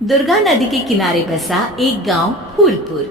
दुर्गा नदी के किनारे बसा एक गांव फूलपुर।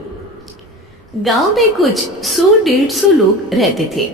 गांव में कुछ 100-150 लोग रहते थे।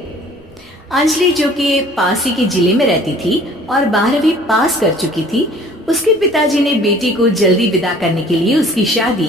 अंजलि, जो कि पास ही के जिले में रहती थी और 12वीं पास कर चुकी थी, उसके पिताजी ने बेटी को जल्दी विदा करने के लिए उसकी शादी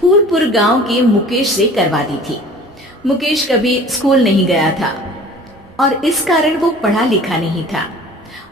फूलपुर गांव के मुकेश से करवा दी थी। मुकेश कभी स्कूल नहीं गया था और इस कारण वो पढ़ा लिखा नहीं था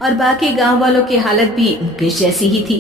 और बाकी गांव वालों की हालत भी मुकेश जैसी ही थी।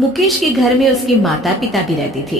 मुकेश के घर में उसके माता पिता भी रहते थे।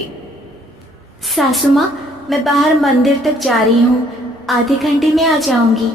सासू माँ, मैं बाहर मंदिर तक जा रही हूँ, आधे घंटे में आ जाऊंगी।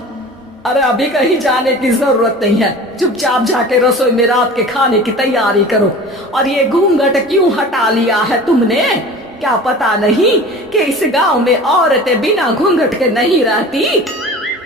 अरे अभी कहीं जाने की जरूरत नहीं है, चुपचाप जाके रसोई में रात के खाने की तैयारी करो। और ये घूंघट क्यों हटा लिया है तुमने? क्या पता नहीं कि इस गांव में औरतें बिना घूंघट के नहीं रहती?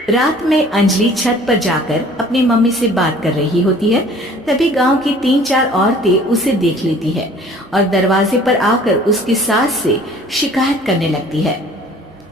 रात में अंजलि छत पर जाकर अपनी मम्मी से बात कर रही होती है। तभी गांव की 3-4 औरतें उसे देख लेती है और दरवाजे पर आकर उसकी सास से शिकायत करने लगती है।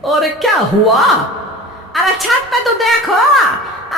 और क्या हुआ? अरे छत पे तो देखो,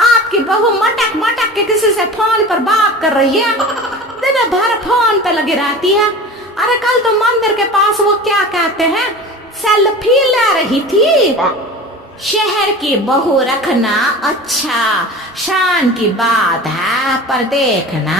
आपकी बहू मटक मटक के किसी से फोन पर बात कर रही है। दिन भर फोन पे लगी रहती है। अरे कल तो मंदिर के पास वो क्या कहते हैं, सेल्फी ले रही थी। शहर की बहू रखना अच्छा शान की बात है, पर देखना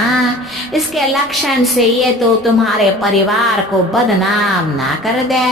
इसके लक्षण से ये तो तुम्हारे परिवार को बदनाम ना कर दे।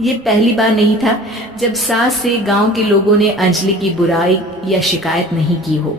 ये पहली बार नहीं था जब सास से गांव के लोगों ने अंजलि की बुराई या शिकायत नहीं की हो।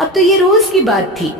अब तो ये रोज की बात थी।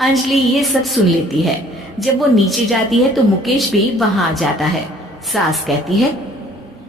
अंजलि ये सब सुन लेती है। जब वो नीचे जाती है तो मुकेश भी वहां जाता है। सास कहती है,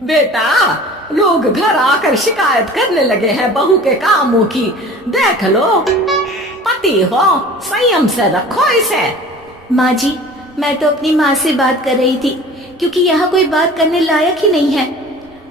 बेटा, लोग घर आकर शिकायत करने लगे हैं बहू के कामों की। देख लो, पति हो, संयम से रखो इसे। माँ जी, मैं तो अपनी माँ से बात कर रही थी क्योंकि यहाँ कोई बात करने लायक ही नहीं है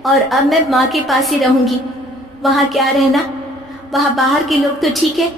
और अब मैं माँ के पास ही रहूंगी। वहाँ क्या रहना, वहाँ बाहर के लोग तो ठीक है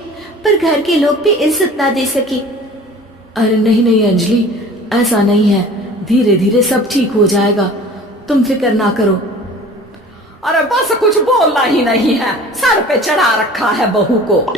पर घर के लोग भी इज्जत ना दे सके। अरे नहीं नहीं अंजलि, ऐसा नहीं है, धीरे धीरे सब ठीक हो जाएगा, तुम फिक्र ना करो। अरे बस कुछ बोलना ही नहीं है, सर पे चढ़ा रखा है बहू को।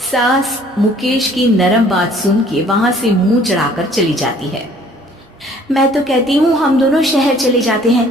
सास मुकेश की नरम बात सुन के वहां से मुंह चढ़ाकर चली जाती है। मैं तो कहती हूँ हम दोनों शहर चले जाते हैं।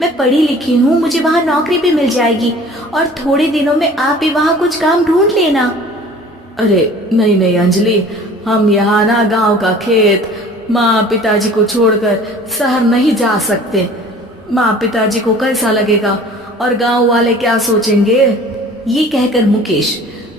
मैं पढ़ी लिखी हूँ, मुझे वहाँ नौकरी भी मिल जाएगी और थोड़े दिनों में आप भी वहाँ कुछ काम ढूंढ लेना। अरे नहीं नहीं अंजलि, हम यहाँ ना गांव का खेत, माँ पिताजी को छोड़कर शहर नहीं जा सकते। माँ पिताजी को कैसा लगेगा और गांव वाले क्या सोचेंगे? ये कहकर मुकेश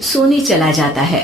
सोने चला जाता है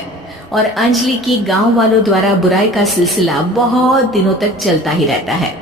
और अंजलि की गांव वालों द्वारा बुराई का सिलसिला बहुत दिनों तक चलता ही रहता है।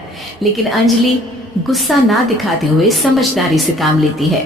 लेकिन अंजलि गुस्सा ना दिखाते हुए समझदारी से काम लेती है।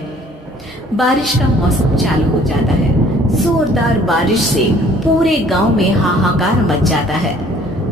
बारिश का मौसम चालू हो जाता है। जोरदार बारिश से पूरे गांव में हाहाकार मच जाता है।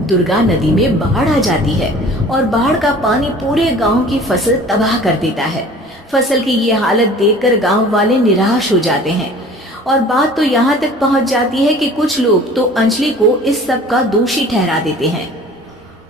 दुर्गा नदी में बाढ़ आ जाती है और बाढ़ का पानी पूरे गांव की फसल तबाह कर देता है। फसल की ये हालत देखकर गांव वाले निराश हो जाते हैं और बात तो यहाँ तक पहुँच जाती है कि कुछ लोग तो अंजलि को इस सब का दोषी ठहरा देते हैं।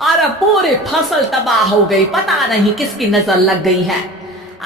अरे पूरी फसल तबाह हो गई, पता नहीं किसकी नजर लग गई है।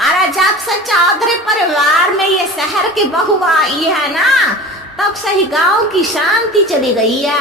अरे जब से चौधरी परिवार में ये शहर की बहू आई है ना, तब से ही गांव की शांति चली गई है।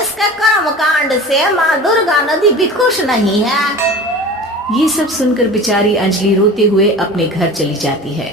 इसके कर्म कांड से माँ दुर्गा नदी भी खुश नहीं है। ये सब सुनकर बेचारी अंजलि रोते हुए अपने घर चली जाती है।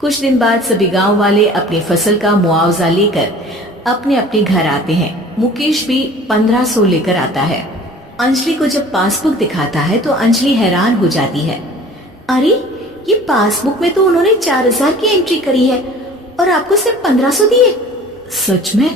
कुछ दिन बाद सभी गांव वाले अपनी फसल का मुआवजा लेकर अपने अपने घर आते हैं। मुकेश भी 1500 लेकर आता है। अंजलि को जब पासबुक दिखाता है तो अंजलि हैरान हो जाती है। अरे, ये पासबुक में तो उन्होंने 4000 की एंट्री करी है और आपको सिर्फ 1500 दिए। सच में?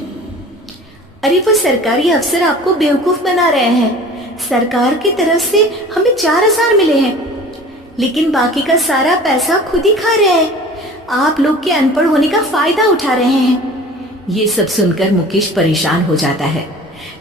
अरे वो सरकारी अफसर आपको बेवकूफ बना रहे हैं। सरकार की तरफ से हमें 4000 मिले हैं लेकिन बाकी का सारा पैसा खुद ही खा रहे हैं। आप लोग के अनपढ़ होने का फायदा उठा रहे हैं। ये सब सुनकर मुकेश परेशान हो जाता है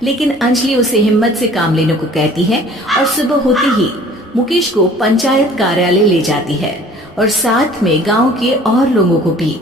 लेकिन अंजलि उसे हिम्मत से काम लेने को कहती है और सुबह होते ही मुकेश को पंचायत कार्यालय ले जाती है और साथ में गांव के और लोगों को भी।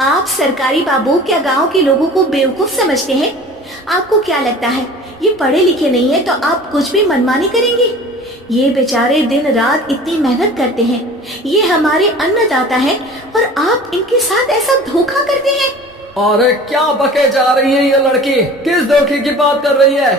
आप सरकारी बाबू क्या गांव के लोगों को बेवकूफ समझते हैं? आपको क्या लगता है ये पढ़े लिखे नहीं है तो आप कुछ भी मनमानी करेंगे? ये बेचारे दिन रात इतनी मेहनत करते हैं, ये हमारे अन्नदाता हैं और आप इनके साथ ऐसा धोखा करते हैं। अरे क्या बके जा रही है ये लड़की, किस धोखे की बात कर रही है?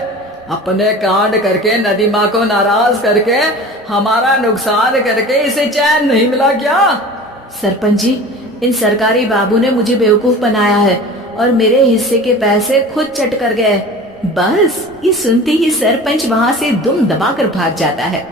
अपने कांड करके नदी माँ को नाराज करके हमारा नुकसान करके इसे चैन नहीं मिला क्या? सरपंच जी, इन सरकारी बाबू ने मुझे बेवकूफ बनाया है और मेरे हिस्से के पैसे खुद चट कर गए। बस ये सुनते ही सरपंच वहां से दुम दबाकर भाग जाता है।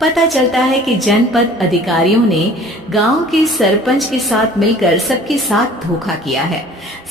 पता चलता है कि जनपद अधिकारियों ने गांव के सरपंच के साथ मिलकर सबके साथ धोखा किया है।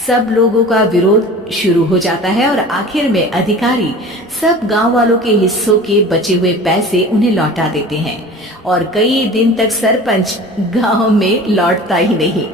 सब लोगों का विरोध शुरू हो जाता है और आखिर में अधिकारी सब गांव वालों के हिस्सों के बचे हुए पैसे उन्हें लौटा देते हैं और कई दिन तक सरपंच गांव में लौटता ही नहीं।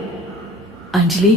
अंजलि,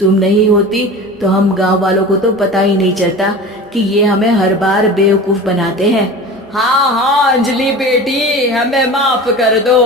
तुम नहीं होती तो हम गांव वालों को तो पता ही नहीं चलता कि ये हमें हर बार बेवकूफ बनाते हैं। हाँ हाँ अंजलि बेटी, हमें माफ कर दो।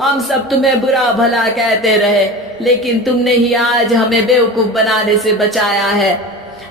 हम सब तुम्हें बुरा भला कहते रहे, लेकिन तुमने ही आज हमें बेवकूफ बनाने से बचाया है।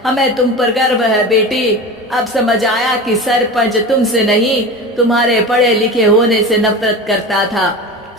हमें तुम पर गर्व है बेटी। अब समझ आया कि सरपंच तुमसे नहीं, तुम्हारे पढ़े लिखे होने से नफरत करता था।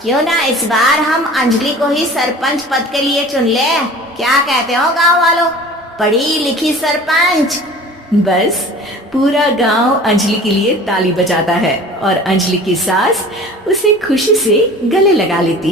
क्यों ना इस बार हम अंजलि को ही सरपंच पद के लिए चुन ले? क्या कहते हो गांव वालों? पढ़ी लिखी सरपंच। बस पूरा गांव अंजलि के लिए ताली बजाता है और अंजलि की सास उसे खुशी से गले लगा लेती है।